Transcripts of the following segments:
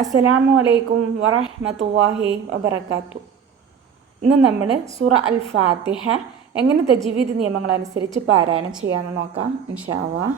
അസ്സലാമു അലൈക്കും വറഹ്മത്തുള്ളാഹി വബറകാത്തു. ഇന്ന് നമ്മൾ സൂറ അൽ ഫാത്തിഹ എങ്ങനെ തജ്വീദ് നിയമങ്ങളനുസരിച്ച് പാരായണം ചെയ്യാമെന്ന് നോക്കാം ഇൻഷാ അല്ലാഹ്.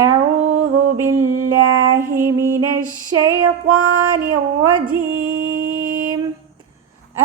അഊദു ബില്ലാഹി മിനശ് ശൈത്വാനിർ റജീം.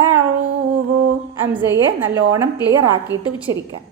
അഊദു ഹംസയെ നല്ലോണം ക്ലിയർ ആക്കിയിട്ട് ഉച്ചരിക്കാം.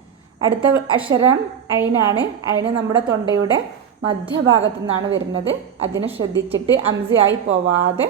അടുത്ത അക്ഷരം ഐനാണ്. ഐന് നമ്മുടെ തൊണ്ടയുടെ മധ്യഭാഗത്തു നിന്നാണ് വരുന്നത്. അതിനെ ശ്രദ്ധിച്ചിട്ട് അംസയായി പോവാതെ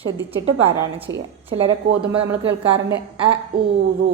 ശ്രദ്ധിച്ചിട്ട് പാരായണം ചെയ്യുക. ചിലരെ കോതുമ്പോൾ നമ്മൾ കേൾക്കാറുണ്ട് അ ഊതു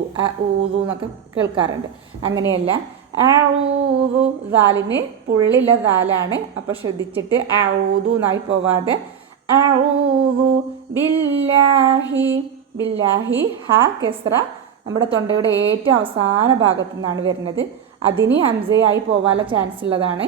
എന്നൊക്കെ കേൾക്കാറുണ്ട്. അങ്ങനെയല്ല, അ ഊതു ദാലിന് പുള്ളില്ല ദാലാണ്. അപ്പോൾ ശ്രദ്ധിച്ചിട്ട് അ ഊതു എന്നായി പോവാതെ അ ഊതു ബില്ലാഹി. ബില്ലാഹി ഹ കെസ്ര നമ്മുടെ തൊണ്ടയുടെ ഏറ്റവും അവസാന ഭാഗത്തു നിന്നാണ് വരുന്നത്. അതിന് ഹംസയായി പോവാനുള്ള ചാൻസ് ഉള്ളതാണ്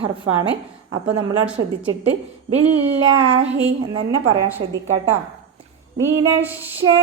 ഹർഫാണ്. അപ്പോൾ നമ്മളത് ശ്രദ്ധിച്ചിട്ട് ബില്ലാഹി എന്ന് തന്നെ പറയാൻ ശ്രദ്ധിക്കാട്ടോ. മീനശ്ശൈത്വാനി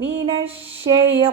മീനശ്ശൈത്വാനി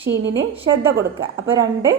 ഷീനിന് ശ്രദ്ധ കൊടുക്കുക. അപ്പോൾ രണ്ട്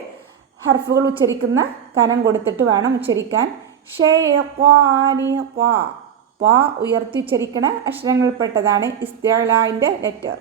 ഹർഫുകൾ ഉച്ചരിക്കുന്ന കനം കൊടുത്തിട്ട് വേണം ഉച്ചരിക്കാൻ. ഷൈത്വാനി ത്വാ ഉയർത്തി ഉച്ചരിക്കണ അക്ഷരങ്ങളിൽപ്പെട്ടതാണ് ഇസ്തിഅലാഇൻ്റെ ലെറ്റർ.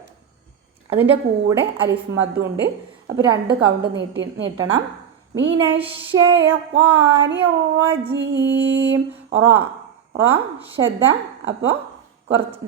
അതിൻ്റെ കൂടെ അലിഫ് മദ്ദും ഉണ്ട്. അപ്പോൾ രണ്ട് കൗണ്ട് നീട്ടണം. മിനശ്ശൈത്വാനിർ റജീം റ ഷദ്ദ. അപ്പോൾ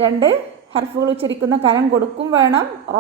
രണ്ട് ഹർഫുകൾ ഉച്ചരിക്കുന്ന കനം കൊടുക്കും വേണം. റ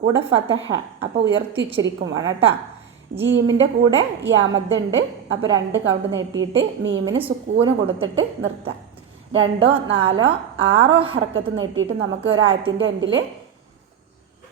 കൂടെ ഫതഹ, അപ്പോൾ ഉയർത്തി ഉച്ചരിക്കും വേണം കേട്ടോ. ജീമിൻ്റെ കൂടെ യാമദ് ഉണ്ട്. അപ്പോൾ രണ്ട് കൗണ്ട് നീട്ടിയിട്ട് മീമിന് സുക്കൂന് കൊടുത്തിട്ട് നിർത്താം. 2, 4, 6 ഹർക്കത്ത് നീട്ടിയിട്ട് നമുക്ക് ഒരായത്തിൻ്റെ എൻഡിൽ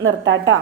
നിർത്താം കേട്ടോ.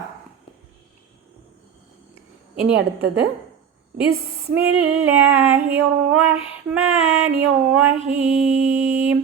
ഇനി അടുത്തത് ബിസ്മില്ലാഹിർ റഹ്മാനിർ റഹീം.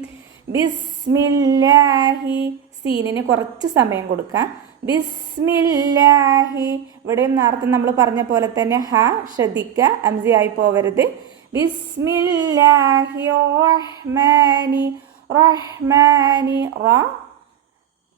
ബിസ്മില്ലാഹി സീനിന് കുറച്ച് സമയം കൊടുക്കാം. ബിസ്മില്ലാഹി ഇവിടെയും നേരത്തെ നമ്മൾ പറഞ്ഞ പോലെ തന്നെ ഹ ശ്രദ്ധിക്കുക, ഹംസയായി പോവരുത്. ബിസ്മില്ലാഹിർ റഹ്മാനി റഹ്മാനി റ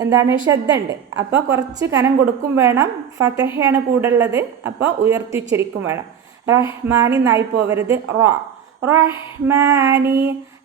എന്താണ് ഷദ്ദ ഉണ്ട്. അപ്പോൾ കുറച്ച് കനം കൊടുക്കും വേണം. ഫതഹയാണ് കൂടെ ഉള്ളത്. അപ്പോൾ ഉയർത്തി ഉച്ചരിക്കും വേണം. റഹ്മാനി നായി പോവരുത്. റഹ്മാനി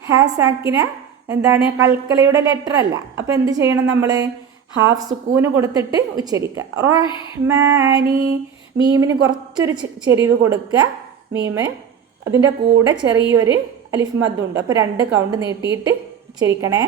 ഹ സാക്കിന എന്താണ് കൽക്കലയുടെ ലെറ്റർ അല്ല. അപ്പോൾ എന്ത് ചെയ്യണം നമ്മൾ? ഹാഫ് സുക്കൂന് കൊടുത്തിട്ട് ഉച്ചരിക്കുക. റഹ്മാനി മീമിന് കുറച്ചൊരു ചെരിവ് കൊടുക്കുക. മീമ് അതിൻ്റെ കൂടെ ചെറിയൊരു അലിഫ് മദ്ദുണ്ട്. അപ്പോൾ രണ്ട് കൗണ്ട് നീട്ടിയിട്ട് ഉച്ചരിക്കണേ.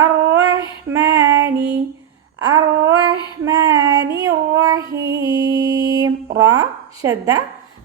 അർ-റഹ്മാനി അർ-റഹ്മാനി റഹീം. റ ഷദ്ദ.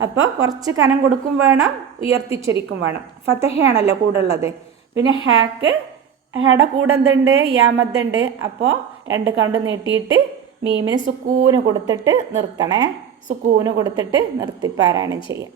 അപ്പോൾ കുറച്ച് കനം കൊടുക്കും വേണം, ഉയർത്തിച്ചരിക്കും വേണം. ഫതഹയാണല്ലോ കൂടെ ഉള്ളത്. പിന്നെ ഹയുടെ കൂടെ എന്തുണ്ട്? യാമദ്ദുണ്ട്. അപ്പോൾ രണ്ട് കൗണ്ട് നീട്ടിയിട്ട് മീമിന് സുക്കൂന് കൊടുത്തിട്ട് നിർത്തണേ. സുക്കൂന് കൊടുത്തിട്ട് നിർത്തി പാരായണം ചെയ്യാം.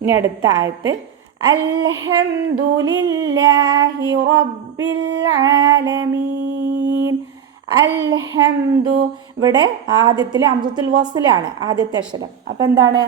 ഇനി അടുത്ത ആയത്ത് അൽഹംദുലില്ലാഹി റബ്ബിൽ ആലമീൻ. അൽഹംദു ഇവിടെ ആദ്യത്തിൽ ഹംസത്തുൽ വസ്ലാണ് ആദ്യത്തെ അക്ഷരം. അപ്പോൾ എന്താണ്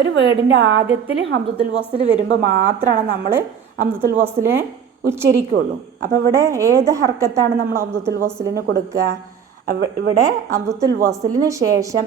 ഒരു വേർഡിൻ്റെ ആദ്യത്തിൽ ഹംസത്തുൽ വസ്ൽ വരുമ്പോൾ മാത്രമാണ് നമ്മൾ ഹംസത്തുൽ വസ്ലിനെ ഉച്ചരിക്കുകയുള്ളൂ. അപ്പോൾ ഇവിടെ ഏത് ഹർക്കത്താണ് നമ്മൾ ഹംസത്തുൽ വസ്ലിന് കൊടുക്കുക? ഇവിടെ ഹംസത്തുൽ വസ്ലിന് ശേഷം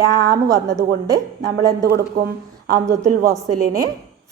ലാമ് വന്നതുകൊണ്ട് നമ്മൾ എന്ത് കൊടുക്കും? ഹംസത്തുൽ വസ്ലിന്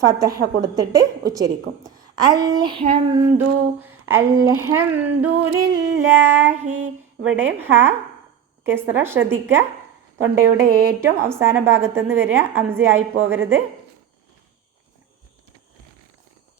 ഫതഹ കൊടുത്തിട്ട് ഉച്ചരിക്കും. അൽഹംദുലില്ലാഹി ഇവിടെയും ഹ കെസ്ര ശ്രദ്ധിക്കുക. തൊണ്ടയുടെ ഏറ്റവും അവസാന ഭാഗത്തുനിന്ന് വരിക, ഹംസയായി പോവരുത്.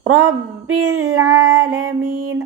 റബ്ബിൽ ആലമീൻ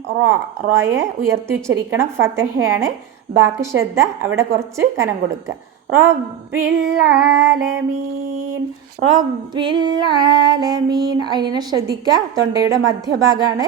റോയെ ഉയർത്തി ഉച്ചരിക്കണം. ഫതഹയാണ്. ബാക്കി ശ്രദ്ധ അവിടെ കുറച്ച് കനം കൊടുക്കുക. റബ്ബിൽ ആലമീൻ റബ്ബിൽ ആലമീൻ. അതിനെ ശ്രദ്ധിക്കുക. തൊണ്ടയുടെ മധ്യഭാഗമാണ്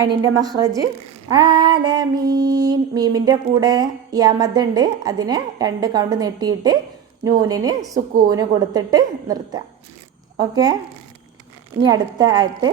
അതിൻ്റെ മഖ്റജ്. ആലമീൻ മീമിൻ്റെ കൂടെ യാമദ് ഉണ്ട്. അതിനെ രണ്ട് കൗണ്ട് നീട്ടിയിട്ട് നൂനിന് സുക്കൂന് കൊടുത്തിട്ട് നിർത്താം. ഓക്കെ. ഇനി അടുത്ത ആയത്ത്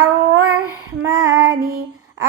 അർ-റഹ്മാനി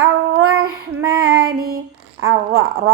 അർ-റഹ്മാനി റ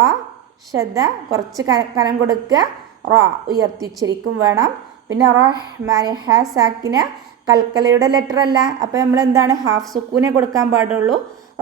ശ്രദ്ധ കുറച്ച് കനം കൊടുക്കുക. റ ഉയർത്തി ഉച്ചരിക്കും വേണം. പിന്നെ റഹ്മാനി ഹ സാക്കിന കൽക്കലയുടെ ലെറ്റർ അല്ല. അപ്പോൾ നമ്മൾ എന്താണ് ഹാഫ് സുക്കൂനെ കൊടുക്കാൻ പാടുള്ളൂ.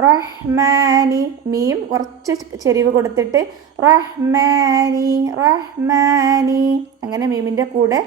റഹ്മാനി മീം കുറച്ച് ചെരിവ് കൊടുത്തിട്ട് റഹ്മാനി റഹ്മാനി. അങ്ങനെ മീമിൻ്റെ കൂടെ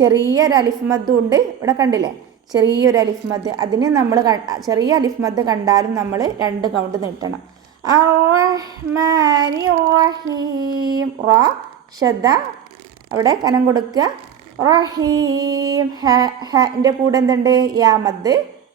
ചെറിയൊരു അലിഫ് മദ്ദും ഉണ്ട്. ഇവിടെ കണ്ടില്ലേ? ചെറിയൊരു അലിഫ് മദ്. അതിന് നമ്മൾ ചെറിയ അലിഫ് മദ് കണ്ടാലും നമ്മൾ 2 കൗണ്ട് നീട്ടണം. അർ-റഹ്മാനി റഹീം. റ ഷദ്ദ, അവിടെ കനം കൊടുക്കുക. റഹീം, ൻ്റെ കൂടെ എന്തുണ്ട്? യാ മദ്.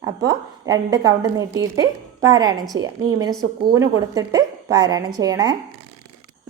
അപ്പോൾ 2 കൗണ്ട് നീട്ടിയിട്ട് പാരായണം ചെയ്യാം. മീമിന് സുക്കൂന് കൊടുത്തിട്ട് പാരായണം ചെയ്യണേ.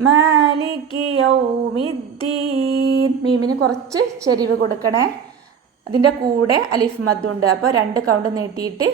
മാലിക് യൗമിദ്ദീൻ. മീമിന് കുറച്ച് ചെരിവ് കൊടുക്കണേ. അതിൻ്റെ കൂടെ അലിഫ് മദ്ദുണ്ട്. അപ്പോൾ 2 കൗണ്ട് നീട്ടിയിട്ട്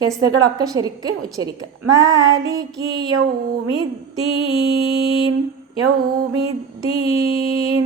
കെസ്റുകളൊക്കെ ശരിക്ക് ഉച്ചരിക്കുക. മാലിക് യൗമിദ്ദീൻ. യൗമിദ്ദീൻ.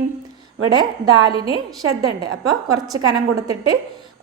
ഇവിടെ ദാലിന് ഷദ്ദ ഉണ്ട്. അപ്പോൾ കുറച്ച് കനം കൊടുത്തിട്ട്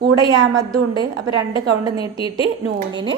കൂടെ യാമദ്ദും ഉണ്ട്. അപ്പോൾ 2 കൗണ്ട് നീട്ടിയിട്ട് നൂനിന്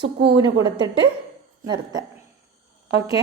സുക്കൂന് കൊടുത്തിട്ട് നിർത്തുക. ഓക്കെ.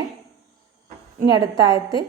ഇനി അടുത്ത ആയത്ത്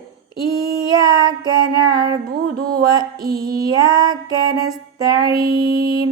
ഇയ്യാക നഅ്ബുദു വ ഇയ്യാക നസ്തഈൻ.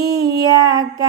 ഇയ്യാക,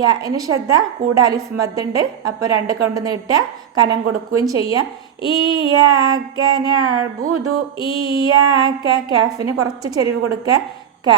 യാന് ഷദ്ദ, കൂടെ അലിഫ് മദ് ഉണ്ട്. അപ്പോൾ 2 കൗണ്ട് നീട്ടുക, കനം കൊടുക്കുകയും ചെയ്യുക. ഇയ്യാക നഅ്ബുദു. ഇയ്യാക, കാഫിന് കുറച്ച് ചെരിവ് കൊടുക്കുക. ക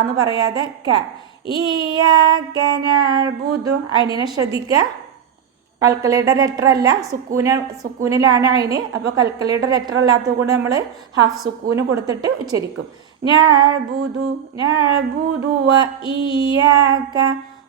എന്ന് പറയാതെ ക. ഇയ്യാക നഅ്ബുദു. അയിനെ ശ്രദ്ധിക്കുക. കൽക്കലയുടെ ലെറ്റർ അല്ല, സുക്കൂനിലാണ് അയിന്. അപ്പോൾ കൽക്കലയുടെ ലെറ്റർ അല്ലാത്തത് കൊണ്ട് നമ്മൾ ഹാഫ് സുക്കൂന് കൊടുത്തിട്ട് ഉച്ചരിക്കും. നഅ്ബുദു. നഅ്ബുദു വ ഇയ്യാക.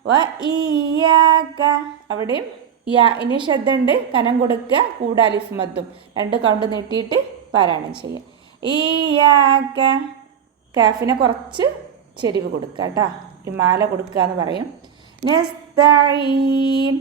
വ ഇയ്യാക. അവിടെയും യാന് ഷദ്ദ ഉണ്ട്, കനം കൊടുക്കുക, കൂടെ അലിഫ് മദ്ദും. 2 കൗണ്ട് നീട്ടിയിട്ട് പാരായണം ചെയ്യുക. ഇയ്യാക. കാഫിനെ കുറച്ച് ചെരിവ് കൊടുക്കുക കേട്ടോ. ഇമാല കൊടുക്കുക എന്ന് പറയും. നസ്തഈൻ.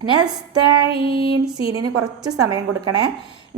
നസ്തഈൻ. സീനിന് കുറച്ച് സമയം കൊടുക്കണേ.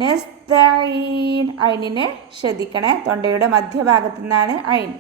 നസ്തഈൻ. ഐനിനെ ശ്രദ്ധിക്കണേ. തൊണ്ടയുടെ മധ്യഭാഗത്തു നിന്നാണ് ഐൻ.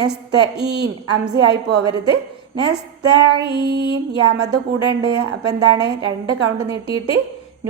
നസ്തഈൻ. അംസയായി പോവരുത്. നസ്തഈൻ. യാമദ് കൂടെ ഉണ്ട്. അപ്പോൾ എന്താണ്? 2 കൗണ്ട് നീട്ടിയിട്ട്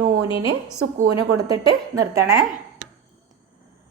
നൂനിന് സുക്കൂന് കൊടുത്തിട്ട് നിർത്തണേ.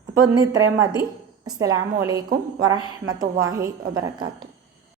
അപ്പോൾ ഇന്ന് ഇത്രയും മതി. അസ്സലാമു അലൈക്കും വറഹ്മത്തുള്ളാഹി വബറകാതുഹു.